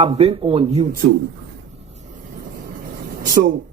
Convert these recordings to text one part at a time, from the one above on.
I've been on YouTube. So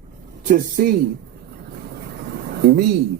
to see me,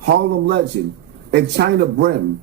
Harlem Legend, and China Brim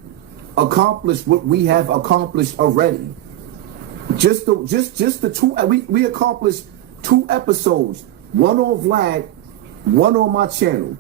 accomplish what we have accomplished already. Just the two, we accomplished 2 episodes. One on Vlad, one on my channel.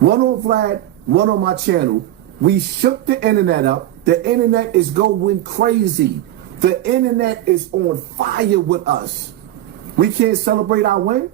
One on Vlad, one on my channel. We shook the internet up. The internet is going crazy. The internet is on fire with us. We can't celebrate our win?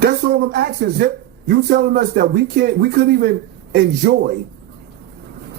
That's all I'm asking, Zip. You telling us that we couldn't even enjoy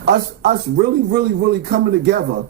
us really coming together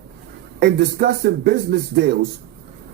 and discussing business deals.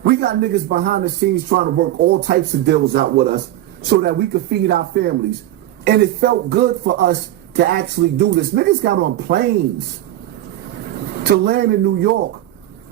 We got niggas behind the scenes trying to work all types of deals out with us so that we could feed our families. And it felt good for us to actually do this. Niggas got on planes to land in New York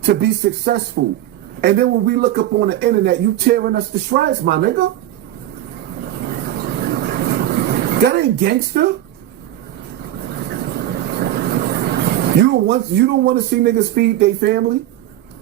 to be successful. And then when we look up on the internet, you tearing us to shreds, my nigga. That ain't gangster. You don't want to see niggas feed their family?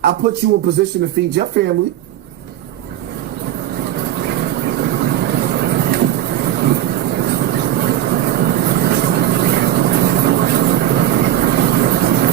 I put you in position to feed your family.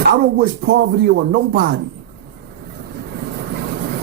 I don't wish poverty on nobody.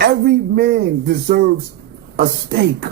Every man deserves a steak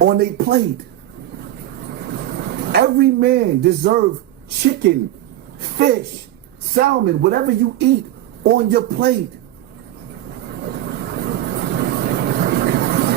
on their plate. Every man deserves chicken, fish, salmon, whatever you eat on your plate.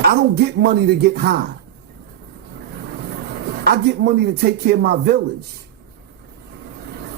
I don't get money to get high. I get money to take care of my village.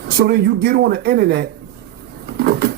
So then you get on the internet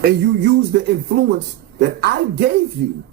and you use the influence that I gave you.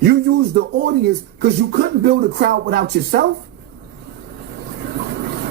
You use the audience because you couldn't build a crowd without yourself.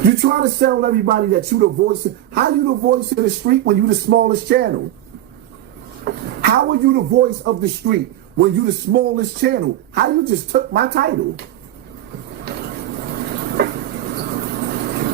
You try to tell everybody that you the voice. How you the voice of the street when you the smallest channel? How are you the voice of the street when you the smallest channel? How you just took my title?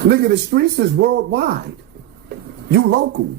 Nigga, the streets is worldwide. You local.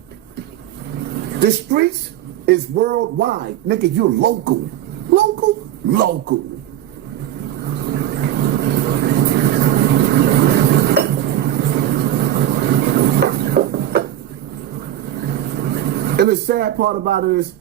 The streets is worldwide. Nigga, you're local. Local? Local. And the sad part about it is,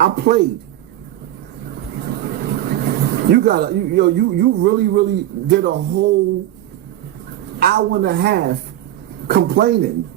I played. You really did a whole hour and a half complaining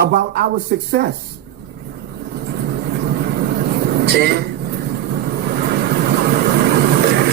about our success.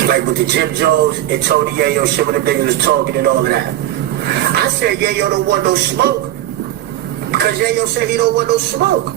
Like with the Jim Jones and Tony Yayo shit when the niggas was talking and all of that. I said Yayo don't want no smoke. Because Yayo said he don't want no smoke.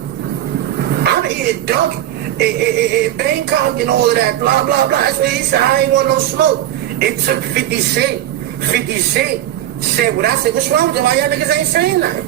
I'm eating duck in Bangkok and all of that, blah, blah, blah. That's what he said. I ain't want no smoke. It took 50 Cent. 50 Cent said what I said. What's wrong with you? Why y'all niggas ain't saying nothing?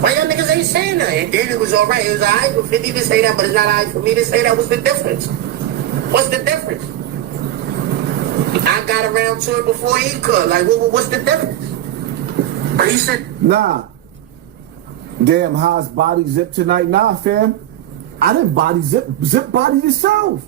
Why y'all niggas ain't saying nothing? And then it was all right. It was all right for 50 to say that, but it's not all right for me to say that. What's the difference? What's the difference? I got around to it before he could. Like, what's the difference? But he said, nah. Damn, how's body Zip tonight? Nah, fam. I didn't body Zip. Zip bodied himself.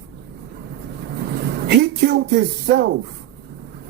He killed himself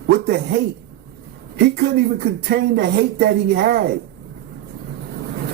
with the hate. He couldn't even contain the hate that he had.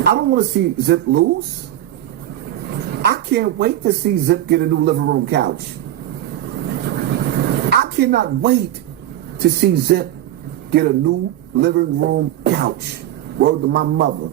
I don't want to see Zip lose. I can't wait to see Zip get a new living room couch. I cannot wait to see Zip get a new living room couch. Word to my mother.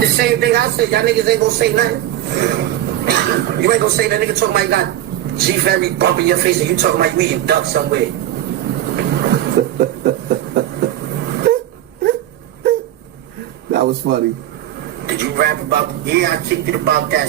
The same thing I said. Y'all niggas ain't gonna say nothing. You ain't gonna say that nigga talking about you got G Ferry bumping your face and you talking about you eating duck somewhere. That was funny. Did you rap about? Yeah, I kicked it about that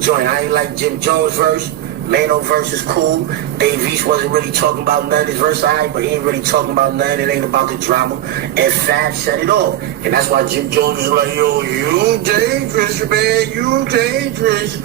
joint. I ain't like Jim Jones' verse. Mano verse is cool. Dave East wasn't really talking about none. His verse alright, but he ain't really talking about none. It ain't about the drama. And Fab set it off. And that's why Jim Jones was like, yo, you dangerous, man. You dangerous.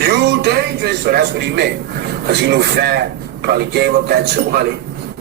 You dangerous. So that's what he meant. Because he knew Fab probably gave up that 200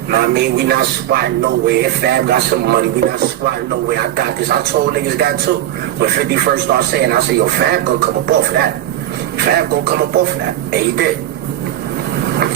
Know what I mean? We not squatting nowhere. If Fab got some money, we not squatting nowhere. I got this. I told niggas that too. When 50 first started saying, I said, yo, Fab gonna come up off of that. Fab gonna come up off of that. And he did.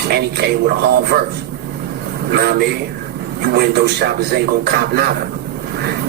And he came with a hard verse. Know what I mean? You window shoppers ain't gonna cop nada.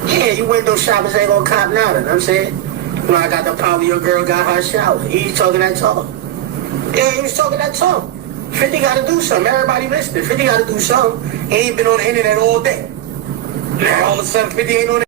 Yeah, you window shoppers ain't gonna cop nada. Know what I'm saying? You know, I got the power, your girl got her shower. He talking that talk. Yeah, he was talking that talk. 50 gotta do something. Everybody listening. 50 gotta do something. He ain't been on the internet all day. Now all of a sudden 50 ain't on the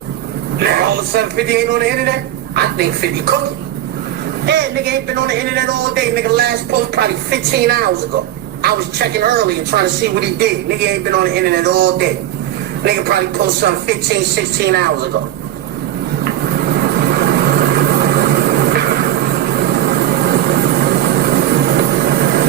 Now all of a sudden 50 ain't on the internet. I think 50 cooking. Yeah, nigga ain't been on the internet all day. Nigga last post probably 15 hours ago. I was checking early and trying to see what he did. Nigga ain't been on the internet all day. Nigga probably posted something 15, 16 hours ago.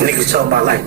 Niggas talking about like,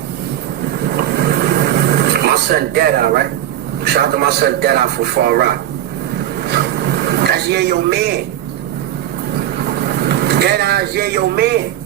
my son Dead Eye, right? Shout out to my son Dead Eye from Far Rock. That's your man. Dead Eye's your man.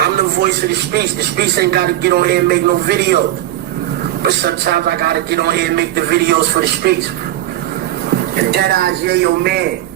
I'm the voice of the streets. The streets ain't gotta get on here and make no videos. But sometimes I gotta get on here and make the videos for the streets. And Dead Eye's your man.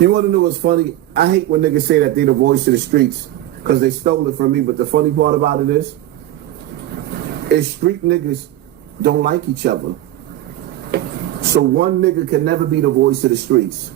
You wanna know what's funny? I hate when niggas say that they the voice of the streets because they stole it from me, but the funny part about it is street niggas don't like each other. So one nigga can never be the voice of the streets.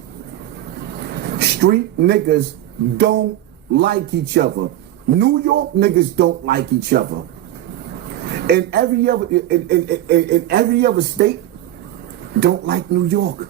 Street niggas don't like each other. New York niggas don't like each other. In every other state, don't like New York.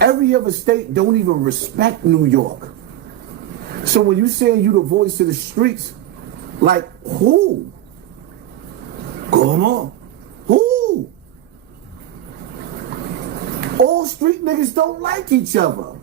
Every other state don't even respect New York. So when you saying you the voice of the streets, like who? Come on. Who? All street niggas don't like each other.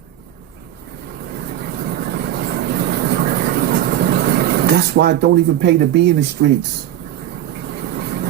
That's why I don't even pay to be in the streets.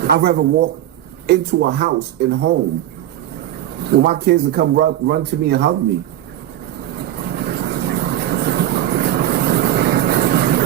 I'd rather walk into a house and home where my kids will come run to me and hug me.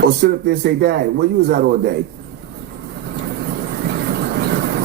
Or sit up there and say, Dad, where you was at all day?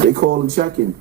They call and check in.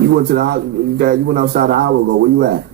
You went to the house, Dad, you went outside an hour ago, where you at?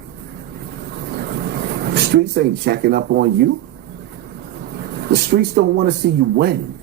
The streets ain't checking up on you. The streets don't want to see you win.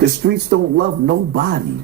The streets don't love nobody.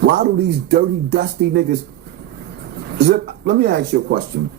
Why do these dirty, dusty niggas... Zip, let me ask you a question.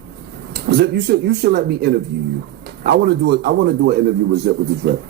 Zip, you should let me interview you. I want to do an interview with Zipwitthedrip.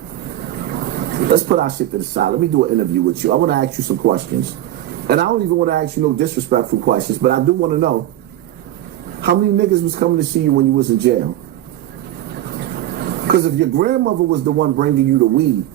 Let's put our shit to the side. Let me do an interview with you. I want to ask you some questions. And I don't even want to ask you no disrespectful questions, but I do want to know how many niggas was coming to see you when you was in jail? Because if your grandmother was the one bringing you the weed,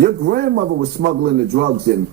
your grandmother was smuggling the drugs in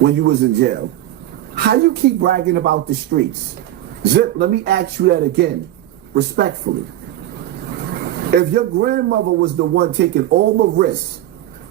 when you was in jail, how you keep bragging about the streets? Zip, let me ask you that again, respectfully. If your grandmother was the one taking all the risks,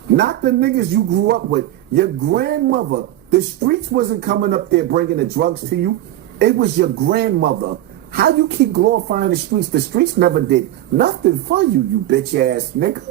not the niggas you grew up with, your grandmother, the streets wasn't coming up there bringing the drugs to you. It was your grandmother. How you keep glorifying the streets? The streets never did nothing for you, you bitch ass nigga.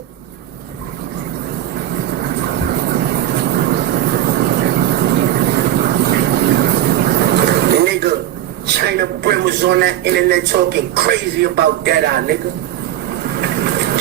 Nigga, China Brim was on that internet talking crazy about Dead Eye, nigga.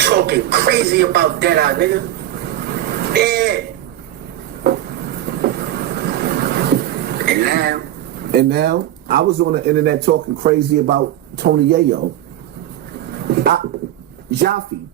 Talking crazy about Dead Eye, nigga. Yeah. And now, I was on the internet talking crazy about Tony Yayo. Jaffe.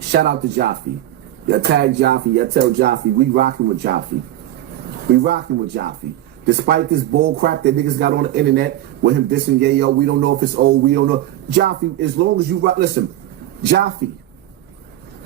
Shout out to Jaffe. You tag Jaffe. You tell Jaffe. We rocking with Jaffe. We rocking with Jaffe. Despite this bull crap that niggas got on the internet with him dissing Yayo, we don't know if it's old. We don't know. Jaffe, as long as you rock. Listen, Jaffe.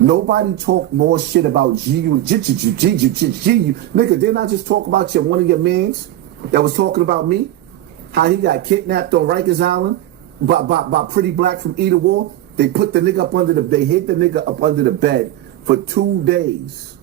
Nobody talk more shit about G-U. Nigga, didn't I just talk about one of your mans that was talking about me? How he got kidnapped on Rikers Island by Pretty Black from Either War. They put the nigga up they hid the nigga up under the bed for 2 days.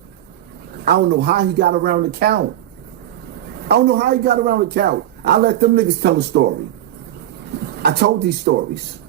I don't know how he got around the count. I let them niggas tell the story. I told these stories.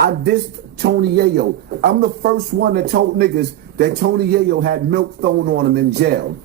I dissed Tony Yayo. I'm the first one that told niggas that Tony Yayo had milk thrown on him in jail.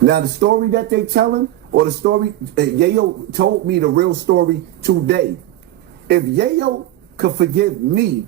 Now the story that they telling, or the story, Yayo told me the real story today. If Yayo could forgive me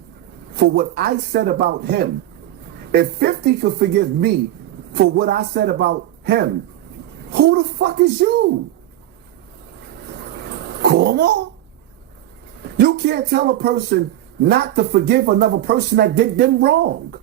for what I said about him, if 50 could forgive me for what I said about him, who the fuck is you? Come on. You can't tell a person not to forgive another person that did them wrong.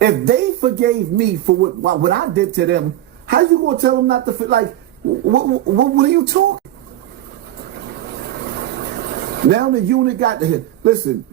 If they forgave me for what I did to them, how you gonna tell them not to like? What are you talking? Now the unit got the listen.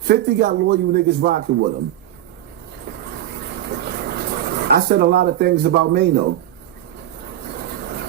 50 got loyal niggas rocking with him. I said a lot of things about Mano,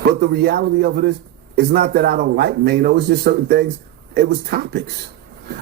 but the reality of it is, it's not that I don't like Mano. It's just certain things. It was topics.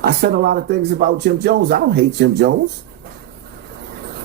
I said a lot of things about Jim Jones. I don't hate Jim Jones.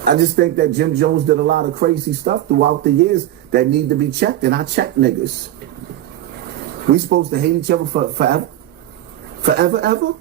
I just think that Jim Jones did a lot of crazy stuff throughout the years that need to be checked, and I check niggas. We supposed to hate each other forever? Forever, ever?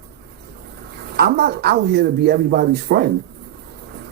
I'm not out here to be everybody's friend.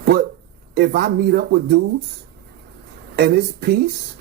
But if I meet up with dudes and it's peace,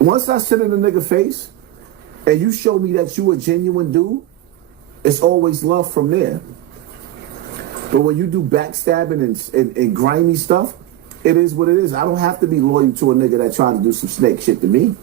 once I sit in a nigga face and you show me that you a genuine dude, it's always love from there. But when you do backstabbing and grimy stuff, it is what it is. I don't have to be loyal to a nigga that tried to do some snake shit to me.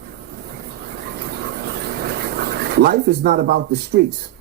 Life is not about the streets.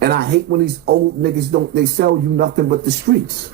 And I hate when these old niggas they sell you nothing but the streets.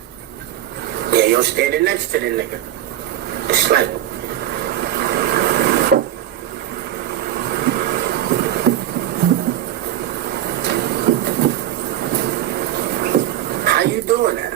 Yeah, you're standing next to the nigga. It's like, how you doing that?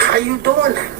How you doing that?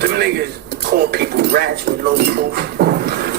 Them niggas call people rats with no proof.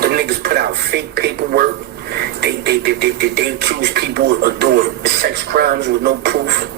Them niggas put out fake paperwork. They accuse people of doing sex crimes with no proof.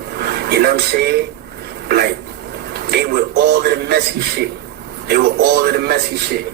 You know what I'm saying? Like, they were all of the messy shit. They were all of the messy shit.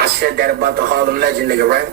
I said that about the Harlem Legend nigga, right?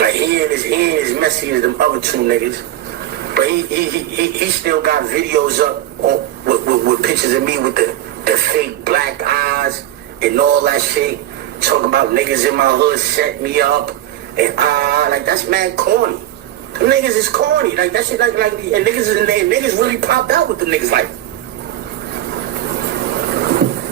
Like, he ain't as messy as them other two niggas. But he still got videos up with pictures of me with the fake black eyes and all that shit. Talking about niggas in my hood set me up. And like, that's mad corny. Them niggas is corny. Like, that shit like and niggas really popped out with the niggas like.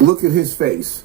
Look at his face.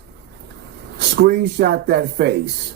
Screenshot that face.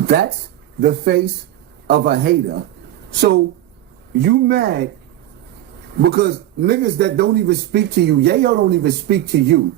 That's the face of a hater. So you mad because niggas that don't even speak to you, Yayo don't even speak to you,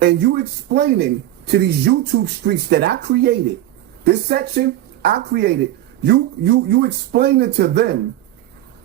and you explaining to these YouTube streets that I created, this section I created, you explaining to them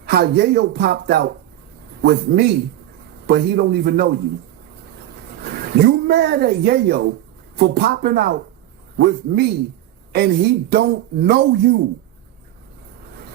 how Yayo popped out with me, but he don't even know you. You mad at Yayo for popping out with me and he don't know you.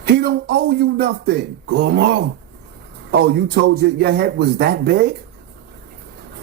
He don't owe you nothing. Come on. Oh, you told your head was that big?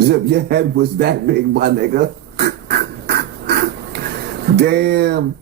Zip, your head was that big, my nigga. Damn.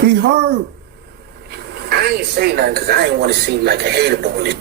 He heard. I ain't saying nothing because I ain't want to seem like a hater doing it.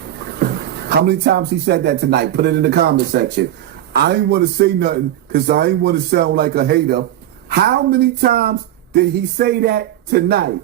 How many times he said that tonight? Put it in the comment section. I ain't want to say nothing because I ain't want to sound like a hater. How many times did he say that tonight?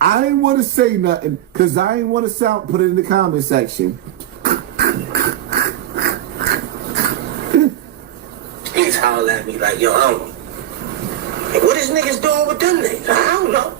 I ain't want to say nothing because I ain't want to sound. Put it in the comment section. He's hollering at me like, yo, I don't know. What is niggas doing with them niggas? I don't know.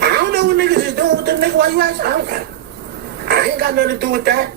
I don't know what niggas is doing with them niggas. Why you asking? I ain't got nothing to do with that.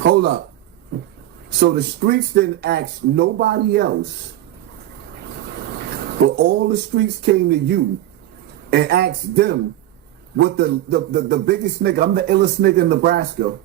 Hold up. So the streets didn't ask nobody else, but all the streets came to you and asked them what the biggest nigga. I'm the illest nigga in Nebraska,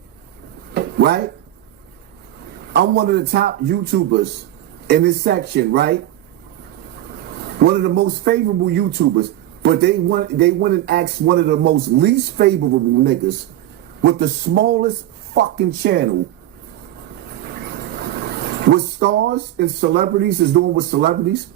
right? I'm one of the top YouTubers in this section, right? One of the most favorable YouTubers, but they went and asked one of the most least favorable niggas with the smallest fucking channel with stars and celebrities is doing with celebrities,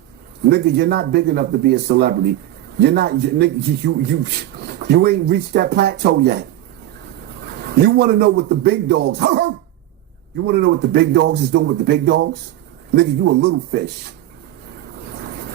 nigga, you're not big enough to be a celebrity. You're not, nigga, you ain't reached that plateau yet. You want to know what the big dogs, you want to know what the big dogs is doing with the big dogs? Nigga, you a little fish.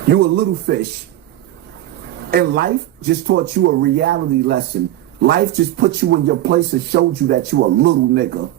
You a little fish. And life just taught you a reality lesson. Life just put you in your place and showed you that you a little nigga.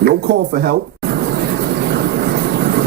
No call for help.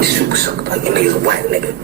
Super sucker, like, you niggas a whack nigga.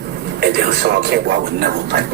And then Hassan Campbell, I would never like.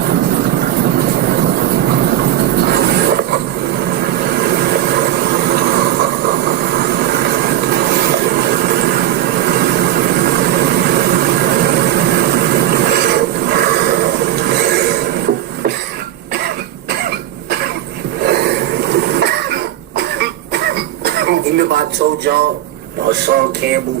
Remember I told y'all Hassan Campbell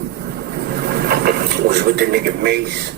was with the nigga Mace.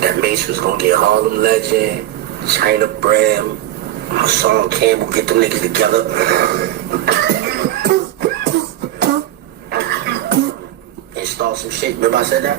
That Mace was gonna get Harlem Legend, China Bram, Hassan Campbell, get them niggas together. And start some shit. Remember I said that?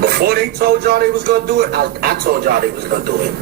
Before they told y'all they was gonna do it, I told y'all they was gonna do it.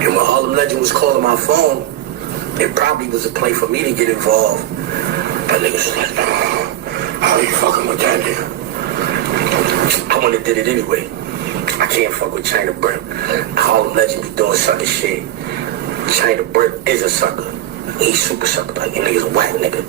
And when Harlem Legend was calling my phone, it probably was a play for me to get involved. But niggas was like, nah, how you fucking with that nigga? I wouldn't have did it anyway. I can't fuck with China Brim. Harlem Legend be doing sucker shit. China Brim is a sucker. He's super sucker. Like, you niggas a whack nigga.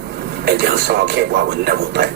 And then Hassan Campbell, I would never like.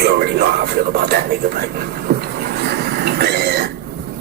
You already know how I feel about that nigga, like.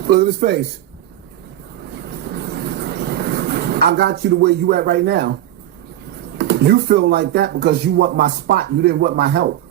Look at his face. I got you the way you at right now. You feel like that because you want my spot. You didn't want my help.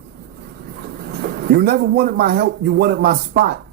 You never wanted my help. You wanted my spot.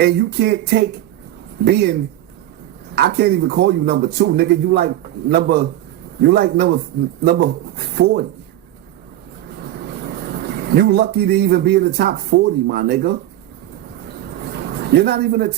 And you can't take being, I can't even call you number 2, nigga. You like number 40. You lucky to even be in the top 40, my nigga. You're not even in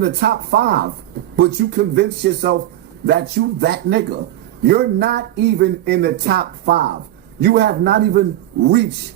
the top 5, but you convince yourself that you that nigga. You're not even in the top 5. You have not even reached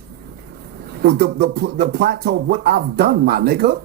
the plateau of what I've done, my nigga.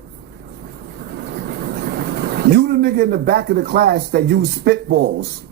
You the nigga in the back of the class that use spitballs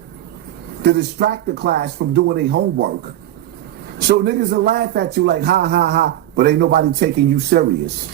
to distract the class from doing their homework. So niggas will laugh at you like, ha, ha, ha, but ain't nobody taking you serious.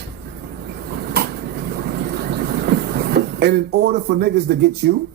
And in order for niggas to get you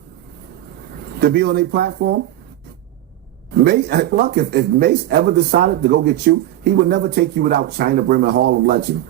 to be on a platform, look, if Mace ever decided to go get you, he would never take you without China Brim and Harlem Legend.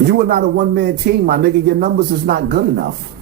You are not a one-man team, my nigga. Your numbers is not good enough.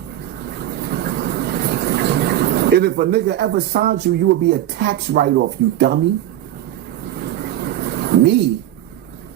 And if a nigga ever signs you, you would be a tax write-off, you dummy. Me?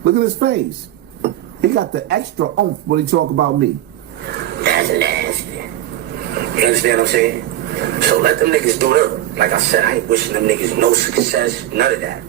Look at his face. He got the extra oomph when he talk about me. That's nasty. You understand what I'm saying? So let them niggas do them. Like I said, I ain't wishing them niggas no success, none of that.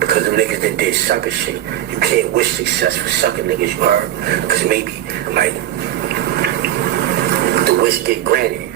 Because them niggas that did sucker shit. You can't wish success for sucker niggas, you heard? Because maybe, like, the wish get granted.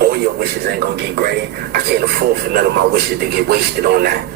All your wishes ain't gonna get granted. I can't afford for none of my wishes to get wasted on that.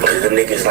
Because them niggas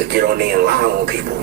will get on there and lie on people.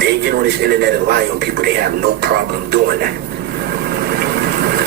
They get on this internet and lie on people. They have no problem doing that.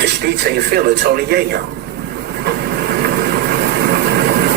The streets ain't feeling Tony Yayo.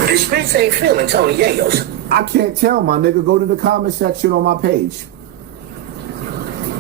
The streets ain't feeling Tony Yayo. I can't tell, my nigga. Go to the comment section on my page.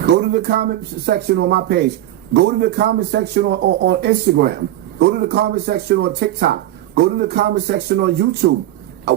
Go to the comment section on my page. Go to the comment section on Instagram. Go to the comment section on TikTok. Go to the comment section on YouTube.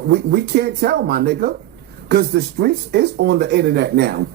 We can't tell, my nigga. Because the streets is on the internet now.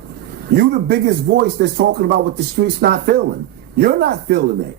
You the biggest voice that's talking about what the streets not feeling. You're not feeling it.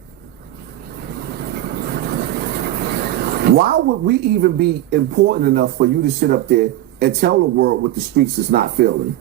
Why would we even be important enough for you to sit up there and tell the world what the streets is not feeling?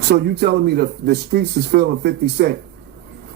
So you telling me the streets is feeling 50 Cent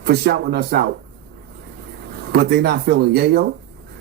for shouting us out, but they not feeling Yayo?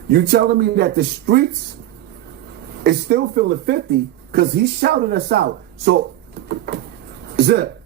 You telling me that the streets is still feeling 50 because he shouted us out? So, Zip,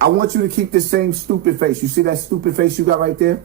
I want you to keep the same stupid face. You see that stupid face you got right there?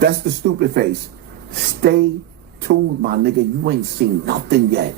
That's the stupid face. Stay tuned, my nigga. You ain't seen nothing yet.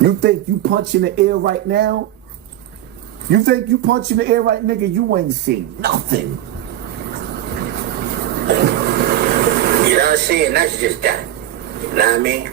You think you punch in the air right now? You think you punch in the air right, nigga? You ain't seen nothing. You know what I'm saying? That's just that. You know what I mean?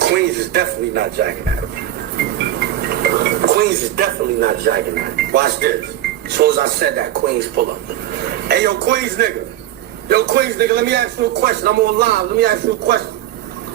Queens is definitely not jacking at him. Queens is definitely not jacking at him. Watch this. As soon as I said that, Queens pull up. Hey, yo, Queens nigga. Yo, Queens nigga, let me ask you a question. I'm on live. Let me ask you a question.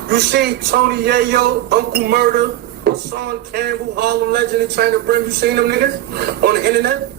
You seen Tony Yayo, Uncle Murder, Hassan Campbell, Harlem Legend, and China Brim? You seen them niggas on the internet?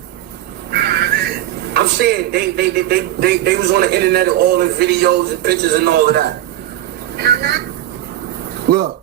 I'm saying they was on the internet all in videos and pictures and all of that. Look,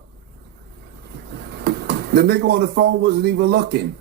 the nigga on the phone wasn't even looking.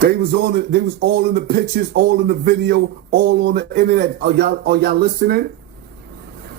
They was all in the pictures, all in the video, all on the internet. Are y'all listening?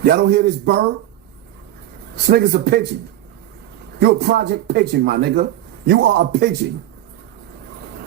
Y'all don't hear this bird? This nigga's a pigeon. You're a project pigeon, my nigga. You are a pigeon.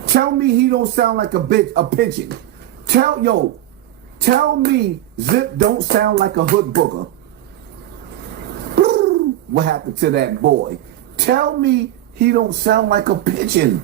Tell me he don't sound like a pigeon. Tell me Zip don't sound like a hood booger. What happened to that boy? Tell me he don't sound like a pigeon.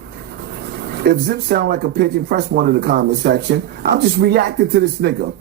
If Zip sound like a pigeon, press 1 in the comment section. I'm just reacting to this nigga.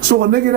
So a nigga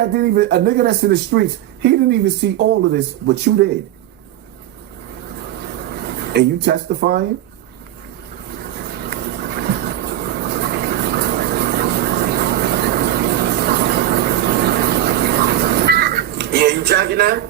that's in the streets, he didn't even see all of this, but you did. And you testifying? Yeah, you jacking that?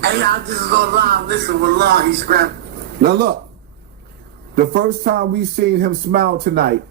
Hey, I just go live. Listen, with Law, he's scrapping. Now look, the first time we seen him smile tonight,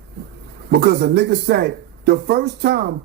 because a nigga said, the first time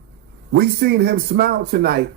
we seen him smile tonight,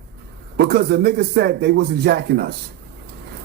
because a nigga said they wasn't jacking us.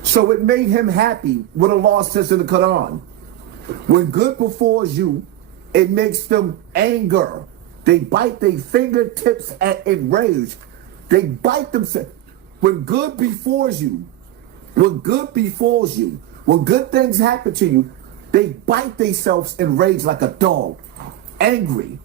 So it made him happy what Allah says in the Quran. When good befalls you, it makes them anger. They bite their fingertips in rage. They bite themselves. When good befalls you, when good things happen to you, they bite themselves in rage like a dog, angry.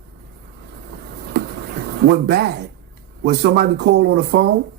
When somebody call on the phone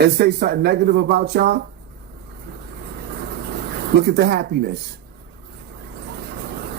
and say something negative about y'all, look at the happiness.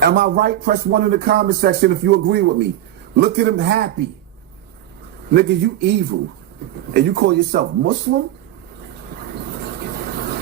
Am I right? Press 1 in the comment section if you agree with me. Look at him happy. Nigga, you evil. And you call yourself Muslim?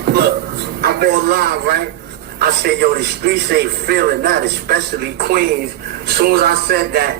Look, I'm on live, right? I said, yo, the streets ain't feeling that, especially Queens. As soon as I said that,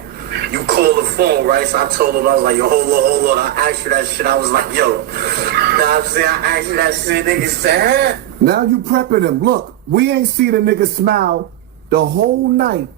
you call the phone, right? So I told him, I was like, yo, hold on. I asked you that shit. I was like, yo. Now I'm saying, I asked you that shit, nigga said. Now you prepping him. Look, we ain't see the nigga smile the whole night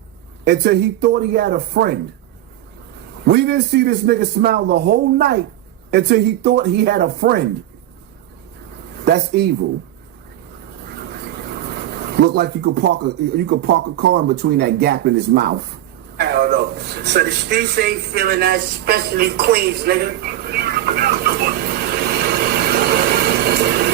until he thought he had a friend. We didn't see this nigga smile the whole night until he thought he had a friend. That's evil. Look like you could park a car in between that gap in his mouth. I don't know. So the streets ain't feeling that, especially Queens, nigga.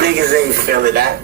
Niggas ain't feeling that.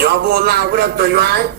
Yo, I'm going live. What up, though? You alright?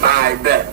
Alright, bet.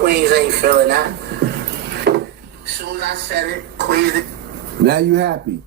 Queens ain't feeling that. As soon as I said it, Queens. Now you happy.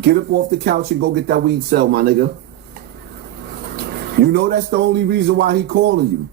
Get up off the couch and go get that weed cell, my nigga. You know that's the only reason why he calling you.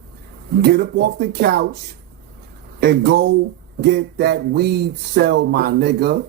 Get up off the couch and go get that weed cell, my nigga.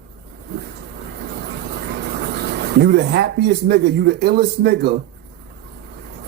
You the happiest nigga, you the illest nigga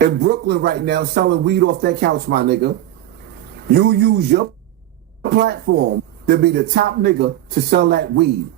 in Brooklyn right now selling weed off that couch, my nigga. You use your platform to be the top nigga to sell that weed.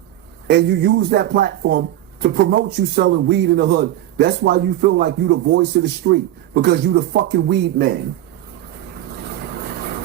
And you use that platform to promote you selling weed in the hood. That's why you feel like you the voice of the street. because you the fucking weed man.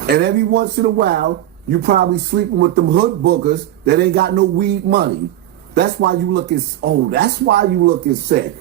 And every once in a while, you probably sleeping with them hood boogers that ain't got no weed money. That's why you looking, that's why you looking sick.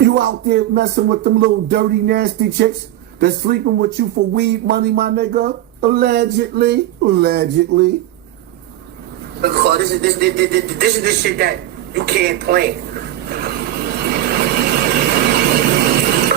You out there messing with them little dirty, nasty chicks that's sleeping with you for weed money, my nigga? Allegedly. Because this is the shit that you can't plan.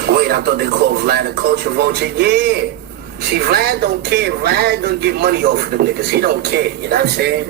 Wait, I thought they called Vlad a culture vulture. Yeah. See, Vlad don't care. Vlad don't get money off of them niggas. He don't care. You know what I'm saying?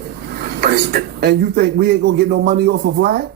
But it's the... And you think we ain't gonna get no money off of Vlad?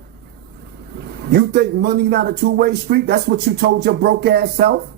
You think money not a two-way street? That's what you told your broke ass self?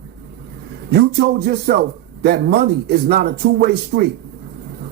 You told yourself that money is not a two-way street.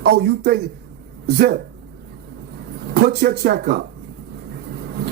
Oh, you think, Zip, put your check up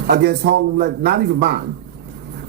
against Harlem Legends, not even mine.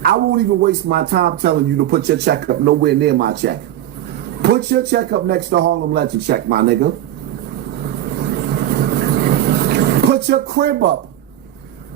I won't even waste my time telling you to put your check up nowhere near my check. Put your check up next to Harlem Legend check, my nigga. Put your crib up.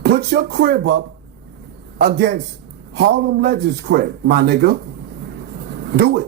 Put your crib up against Harlem Legends crib, my nigga. Do it.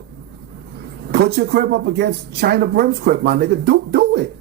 Put your crib up against China Brim's crib, my nigga. Do it.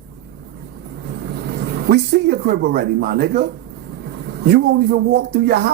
We see your crib already, my nigga. You won't even walk through your house.